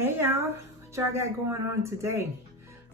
Hey y'all, what y'all got going on today?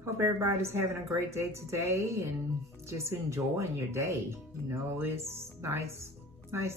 Hope everybody's having a great day today and just enjoying your day. You know, it's nice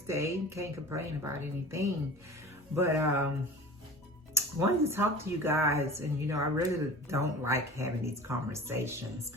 day. Can't complain about anything. But wanted to talk to you guys, and you know, I really don't like having these conversations.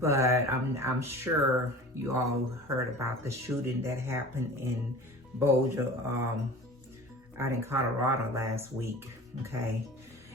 But I'm sure you all heard about the shooting that happened in Boulder, out in Colorado last week. Okay.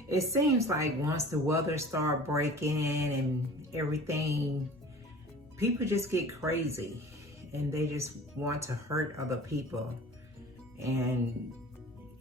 It seems like once the weather start breaking and everything, people just get crazy and they just want to hurt other people. And,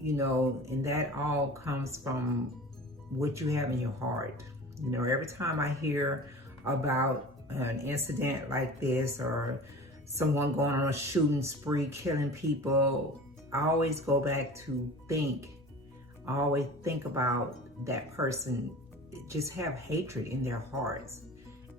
you know, and that all comes from what you have in your heart. You know, every time I hear about an incident like this or someone going on a shooting spree, killing people, I always go back to I always think about that person just have hatred in their hearts.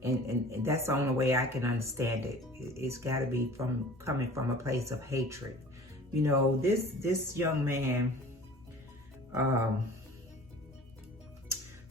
And that's the only way I can understand it. It's got to be coming from a place of hatred. You know, this young man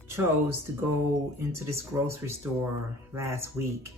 chose to go into this grocery store last week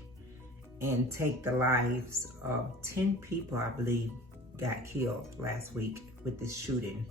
and take the lives of 10 people, I believe, got killed last week with this shooting.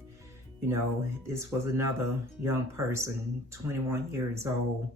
You know, this was another young person, 21 years old,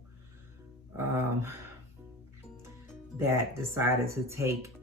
that decided to take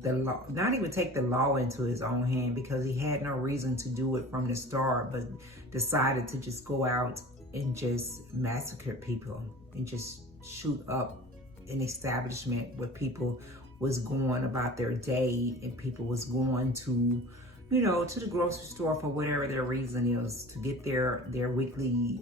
the law, not even take the law into his own hand, because he had no reason to do it from the start, but decided to just go out and just massacre people and just shoot up an establishment where people was going about their day and people was going to, you know, to the grocery store for whatever their reason is, to get their weekly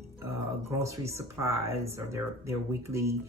grocery supplies or their weekly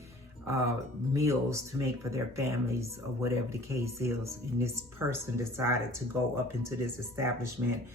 meals to make for their families or whatever the case is. And this person decided to go up into this establishment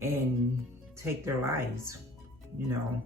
and take their lives. You know,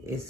it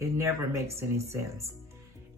never makes any sense.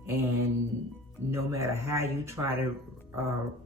And no matter how you try to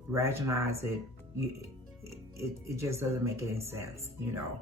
rationalize it, it just doesn't make any sense, you know.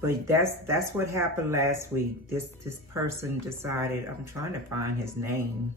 But that's what happened last week. This person decided, I'm trying to find his name.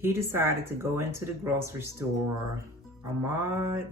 He decided to go into the grocery store. Ahmad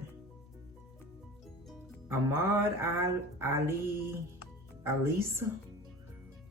Alisa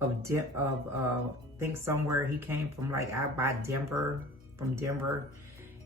of I think somewhere he came from, like out by Denver, from Denver.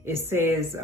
It says,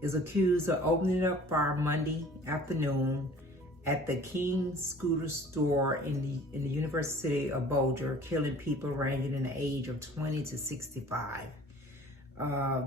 is accused of opening up fire Monday afternoon at the King Scooter store in the University of Boulder, killing people ranging in the age of 20 to 65.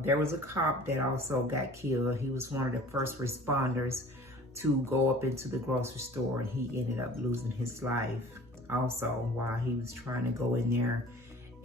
There was a cop that also got killed. He was one of the first responders to go up into the grocery store, and he ended up losing his life also while he was trying to go in there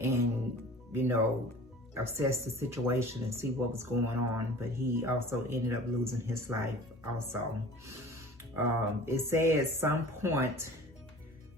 and, you know, assess the situation and see what was going on. But he also ended up losing his life also. It said at some point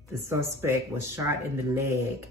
the suspect was shot in the leg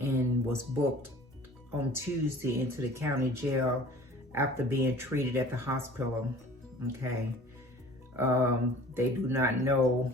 and was booked on Tuesday into the county jail after being treated at the hospital. Okay. They do not know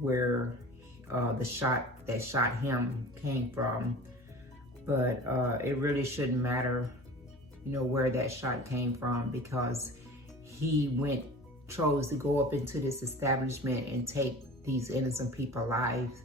where the shot that shot him came from, but it really shouldn't matter, you know, where that shot came from, because he chose to go up into this establishment and take these innocent people's lives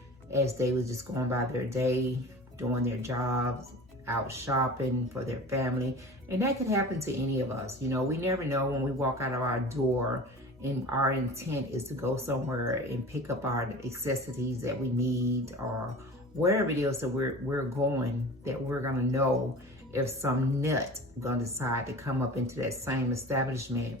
as they was just going by their day, doing their jobs, out shopping for their family. And that could happen to any of us. You know, we never know when we walk out of our door and our intent is to go somewhere and pick up our necessities that we need, or wherever it is that we're going, that we're gonna know if some nut gonna decide to come up into that same establishment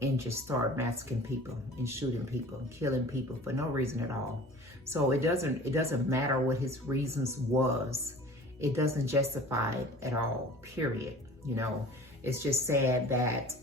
and just start massacring people and shooting people and killing people for no reason at all. So it doesn't matter what his reasons was. It doesn't justify it at all, period. You know, it's just sad that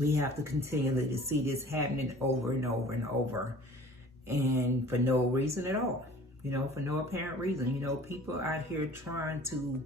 we have to continually to see this happening over and over and over, and for no reason at all. You know, for no apparent reason. You know, people out here trying to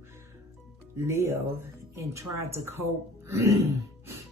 live and try to cope, you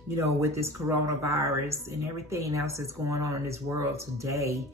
know, with this coronavirus and everything else that's going on in this world today.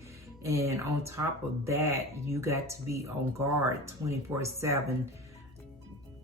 And on top of that, you got to be on guard 24/7,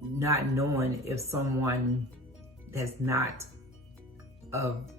not knowing if someone that's not of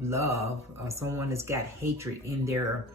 love, or someone that's got hatred in their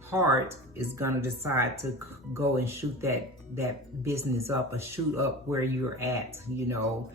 heart is gonna decide to go and shoot that business up, or shoot up where you're at, you know.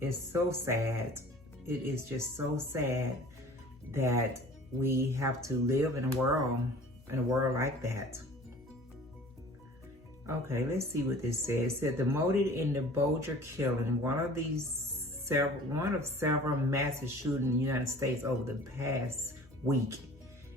It's so sad. It is just so sad that we have to live in a world like that. Okay, let's see what this says. It said, demoted in the Boulder killing, one of several massive shootings in the United States over the past week,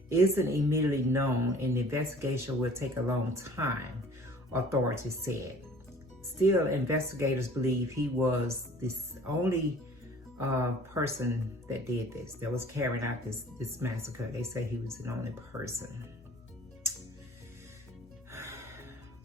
isn't immediately known, and the investigation will take a long time, authorities said. Still, investigators believe he was the only person that did this, that was carrying out this massacre. They say he was the only person.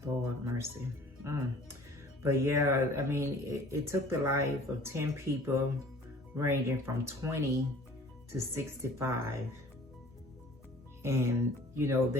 Lord mercy. But yeah, I mean, it took the life of 10 people ranging from 20 to 65. And, you know,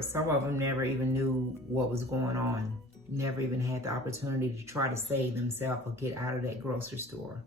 some of them never even knew what was going on. Never even had the opportunity to try to save themselves or get out of that grocery store.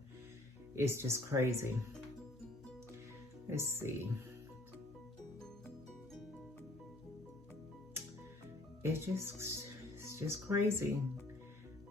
It's just crazy. Let's see. It's just crazy.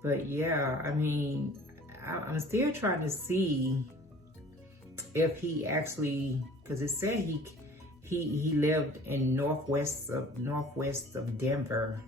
But yeah, I mean, I'm still trying to see if he actually, because it said he lived in northwest of Denver.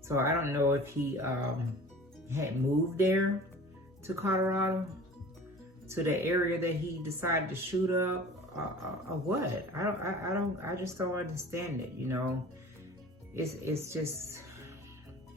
So I don't know if he had moved there to Colorado, to the area that he decided to shoot up, or what. I just don't understand it, you know. It's just,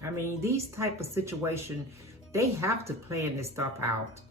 I mean, these type of situations, they have to plan this stuff out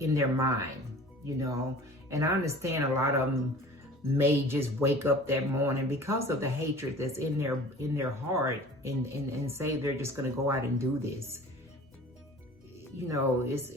in their mind, you know. And I understand a lot of them may just wake up that morning because of the hatred that's in their heart and say they're just going to go out and do this. You know, it's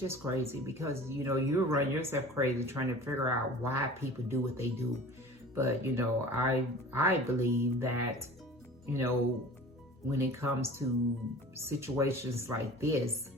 just crazy, because, you know, you run yourself crazy trying to figure out why people do what they do. But, you know, I believe that, you know, when it comes to situations like this,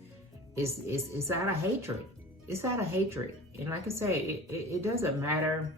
it's out of hatred. It's out of hatred. And like I say, it doesn't matter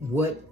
what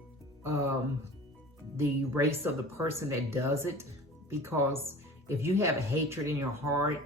the race of the person that does it, because if you have hatred in your heart,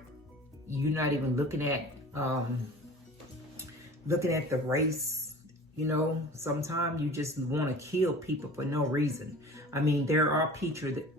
you're not even looking at the race. You know, sometimes you just want to kill people for no reason. I mean, there are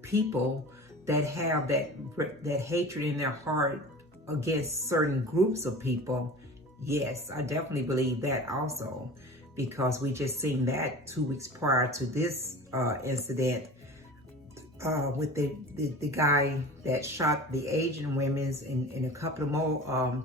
people that have that hatred in their heart against certain groups of people. Yes, I definitely believe that also, because we just seen that 2 weeks prior to this incident with the guy that shot the Asian women and a couple of more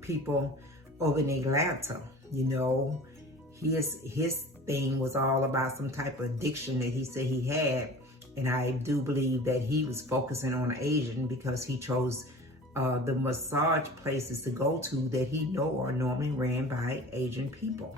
people over in Atlanta. You know, his thing was all about some type of addiction that he said he had, and I do believe that he was focusing on Asian because he chose the massage places to go to that he know are normally ran by Asian people.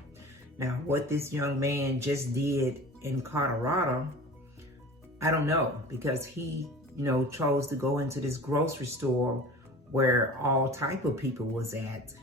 Now, what this young man just did in Colorado, I don't know, because he, you know, chose to go into this grocery store where all type of people was at.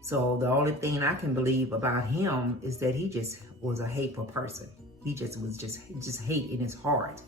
So the only thing I can believe about him is that he just was a hateful person. He just was just hate in his heart.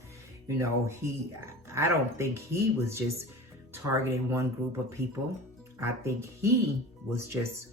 You know, I don't think he was just targeting one group of people. I think he was just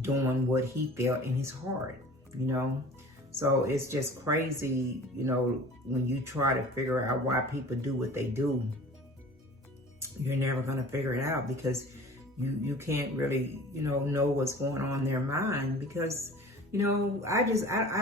doing what he felt in his heart, you know. So it's just crazy, you know, when you try to figure out why people do what they do, you're never going to figure it out, because you can't really, you know what's going on in their mind. Because, you know, I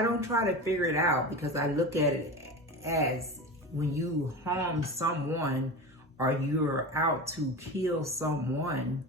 don't try to figure it out, because I look at it as when you harm someone or you're out to kill someone,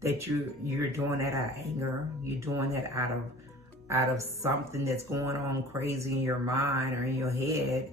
that you're doing that out of anger, you're doing that out of something that's going on crazy in your mind or in your head,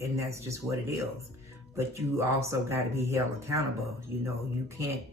and that's just what it is. But you also got to be held accountable. You know, you can't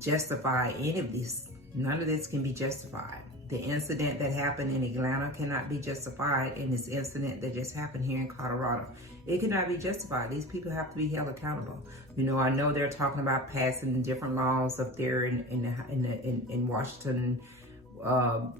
justify any of this. None of this can be justified. The incident that happened in Atlanta cannot be justified, and this incident that just happened here in Colorado, it cannot be justified. These people have to be held accountable. You know, I know they're talking about passing different laws up there in Washington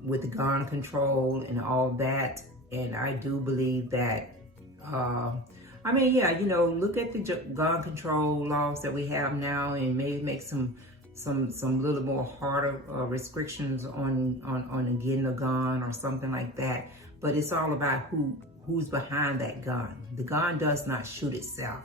with the gun control and all that, and I do believe that. I mean, yeah, you know, look at the gun control laws that we have now, and maybe make some little more harder restrictions on getting a gun or something like that. But it's all about who's behind that gun. The gun does not shoot itself.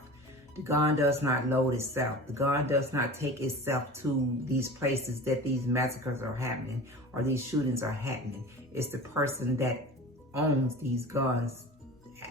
The gun does not load itself. The gun does not take itself to these places that these massacres are happening or these shootings are happening. It's the person that owns these guns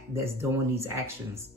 that's doing these actions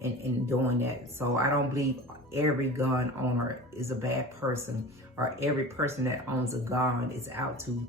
and doing that. So I don't believe every gun owner is a bad person, or every person that owns a gun is out to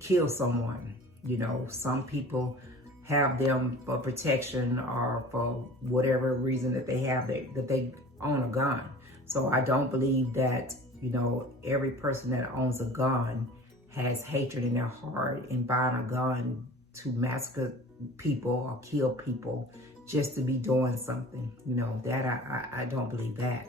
kill someone. You know, some people have them for protection or for whatever reason that they have that they own a gun. So I don't believe that, you know, every person that owns a gun has hatred in their heart and buying a gun to massacre people or kill people just to be doing something. You know, that I don't believe that.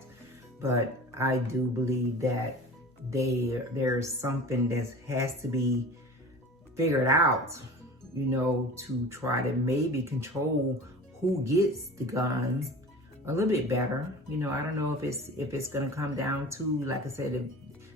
But I do believe that there's something that has to be figured out, you know, to try to maybe control who gets the guns a little bit better. You know, I don't know if it's gonna come down to, like I said,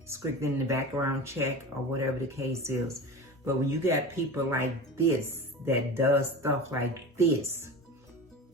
strictening the background check or whatever the case is. But when you got people like this that does stuff like this,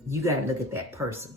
you got to look at that person.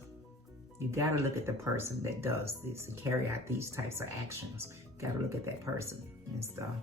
You got to look at the person that does this and carry out these types of actions. You got to look at that person and stuff.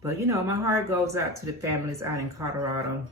But, you know, my heart goes out to the families out in Colorado.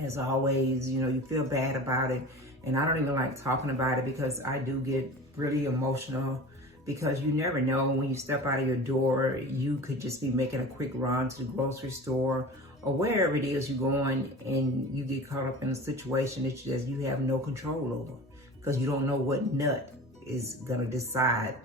As always, you know, you feel bad about it. And I don't even like talking about it because I do get really emotional, because you never know when you step out of your door, you could just be making a quick run to the grocery store or wherever it is you're going, and you get caught up in a situation that you have no control over, because you don't know what nut is gonna decide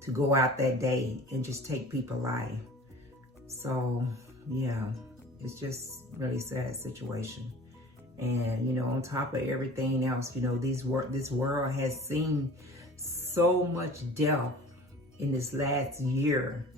to go out that day and just take people's life. So yeah, it's just really sad situation. And you know, on top of everything else, you know, this world has seen so much death in this last year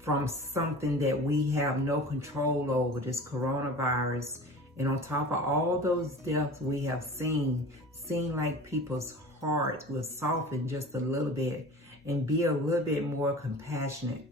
from something that we have no control over, this coronavirus. And on top of all those deaths we have seen like people's hearts will soften just a little bit and be a little bit more compassionate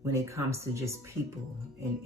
when it comes to just people and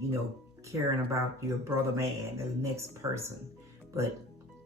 you know, caring about your brother man, the next person. But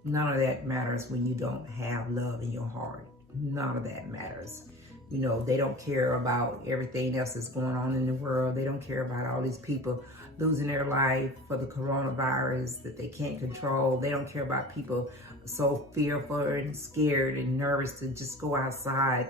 none of that matters when you don't have love in your heart. None of that matters. You know, they don't care about everything else that's going on in the world. They don't care about all these people losing their life for the coronavirus that they can't control. They don't care about people so fearful and scared and nervous to just go outside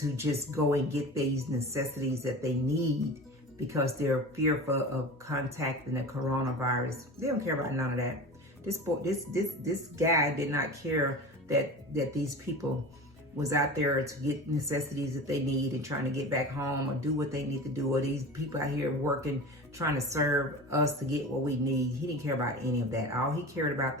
to just go and get these necessities that they need because they're fearful of contacting the coronavirus. They don't care about none of that. This guy did not care that these people was out there to get necessities that they need and trying to get back home or do what they need to do, or these people out here working, trying to serve us to get what we need. He didn't care about any of that. All he cared about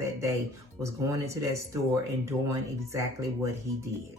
that day was going into that store and doing exactly what he did.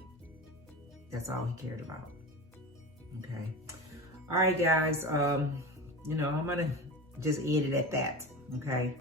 That's all he cared about. Okay. All right, guys. You know, I'm gonna just end it at that. Okay.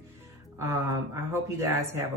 I hope you guys have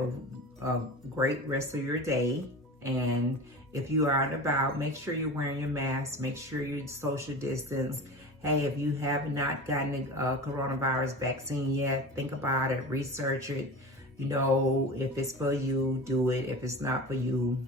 a great rest of your day. And if you are out and about, make sure you're wearing your mask. Make sure you social distance. Hey, if you have not gotten a coronavirus vaccine yet, think about it, research it. You know, if it's for you, do it. If it's not for you,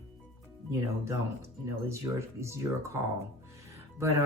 you know, don't. You know, it's your call. But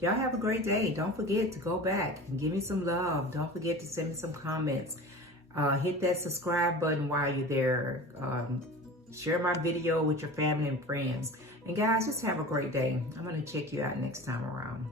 y'all have a great day. Don't forget to go back and give me some love. Don't forget to send me some comments. Hit that subscribe button while you're there. Share my video with your family and friends. And guys, just have a great day. I'm going to check you out next time around.